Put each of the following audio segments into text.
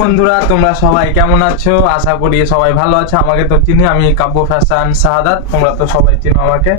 বন্ধুরা, তোমরা সবাই কেমন আছো? আশা করি সবাই ভালো আছো। আমাকে তো চিনি, আমি কাব্য ফ্যাশন শাহাদাত, তোমরা তো সবাই চিনো আমাকে।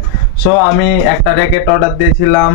সো আমি একটা র্যাকেট অর্ডার দিয়েছিলাম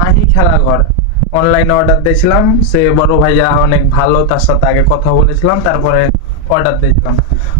মাহি খেলাঘর, অনলাইনে অর্ডার দিয়েছিলাম। সে বড় ভাইয়া অনেক ভালো, তার সাথে আগে কথা বলেছিলাম, তারপরে অর্ডার দিয়েছিলাম।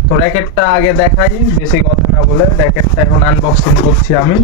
তো র্যাকেটটা আগে দেখাই, বেশি কথা না বলে। র্যাকেটটা এখন আনবক্সিং করছি আমি।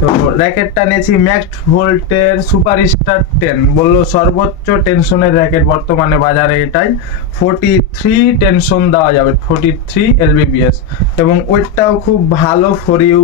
তো র্যাকেটটা নিয়েছি ম্যাক্স ভোল্টের সুপারস্টার 10, বললো সর্বোচ্চ টেনশনের র্যাকেট বর্তমানে বাজারে এটাই। 43 টেনশন দেওয়া যাবে, 43 LBPS, এবং ওয়েটটাও খুব ভালো, ফর ইউ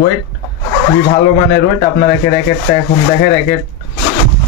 ওয়েট, খুবই ভালো মানের ওয়েট। আপনাদেরকে র্যাকেটটা এখন দেখে। র্যাকেট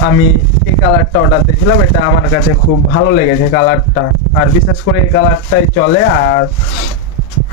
আমি এই কালারটা অর্ডার দিয়েছিলাম, এটা আমার কাছে খুব ভালো লেগেছে কালারটা, আর বিশেষ করে এই কালারটাই চলে। আর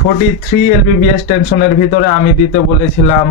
43 LBPS টেনশনের ভিতরে আমি দিতে বলেছিলাম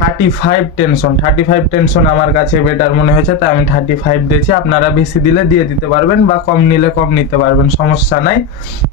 35 টেনশন। 35 টেনশন আমার কাছে বেটার মনে হয়েছে, তাই আমি 35 দিয়েছি। আপনারা বেশি দিলে দিয়ে দিতে পারবেন, বা কম নিলে কম নিতে পারবেন, সমস্যা নাই।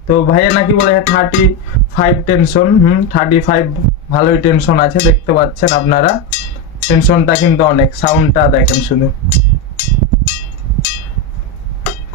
তো ভাইয়া নাকি বলে 35 টেনশন, 35 ভালোই টেনশন আছে, দেখতে পাচ্ছেন আপনারা। টেনশনটা কিন্তু অনেক, সাউন্ডটা দেখেন শুধু,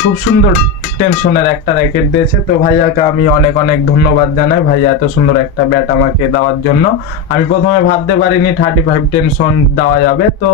খুব সুন্দর টেনশনের একটা র্যাকেট দিয়েছে। তো ভাইয়াকে আমি অনেক অনেক ধন্যবাদ জানাই, ভাইয়া এত সুন্দর একটা ব্যাট আমাকে দেওয়ার জন্য। আমি প্রথমে ভাবতে পারিনি 35 টেনশন দেওয়া যাবে, তো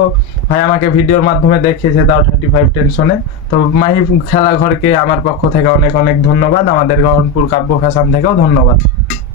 ভাই আমাকে ভিডিওর মাধ্যমে দেখিয়েছে তাও 35 টেনশনে। তো মাহি খেলাঘরকে আমার পক্ষ থেকে অনেক অনেক ধন্যবাদ, আমাদের গহনপুর কাব্য ফ্যাশন থেকেও ধন্যবাদ।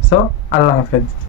সো আল্লাহ হাফেজ।